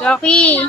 Rocky.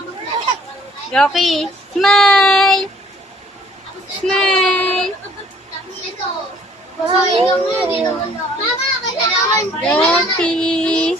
Rocky. Smile. Smile. Rocky.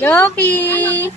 Rocky.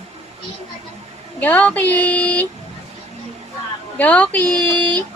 Rocky. Rocky.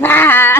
Ah.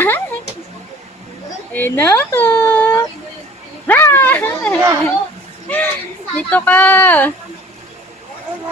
Enoto. Ah. Dito ka.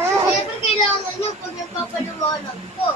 Siyempre kailangan nyo pag nagpapaliwanag ko.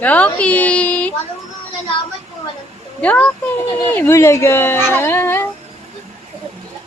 Rocky. Paano mo nang nalaman kung walang ito? Rocky. Bulaga.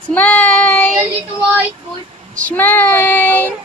Smile. Dito whiteboard. Smile.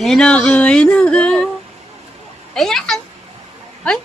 Ayun ako. Ayun ako. Ayun ako. Ay.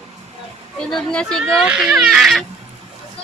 Tulog na si Rocky.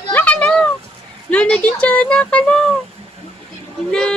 Lalo. Lalo din siya na ka na. Hello.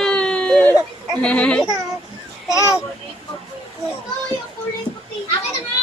Ito yung kulay puti. Akin na nga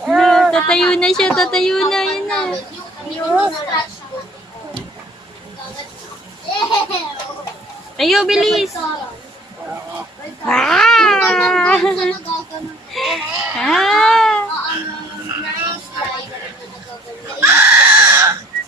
Hello. Tatayo na siya. Tatayo na. Yun na. Tayo, bilis. Ah. Ah.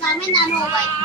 Sa amin, white.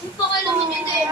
Hindi pa kayo naman yun eh.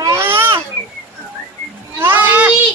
Rocky!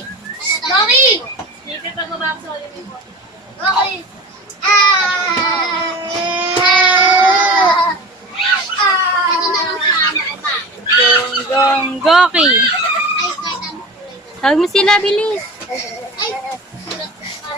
Rocky! Hindi pa pag-babaksa ulit yung phone. Rocky! Ito na lang sa ano ko pa. Gong Rocky. Ay, kahit anong kulay na. Tawag mo sila, bilis. Ay, sulat ko pa.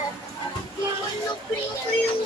Ano ko yung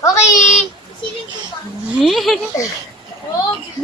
Okay! Siling ko ba?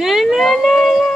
La la la la.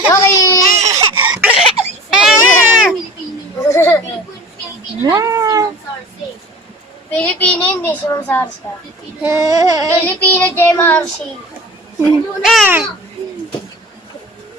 Okay! Pilipino hindi si Ma'am Sarsa. Pilipino JMRC.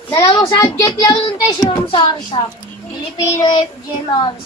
Dalawang subject lang nun tayo si Ma'am Sarsa. Pilipino JMRC.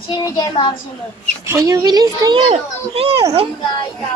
Sino JMRC mo? Tayo, bilis, tayo. Tayo.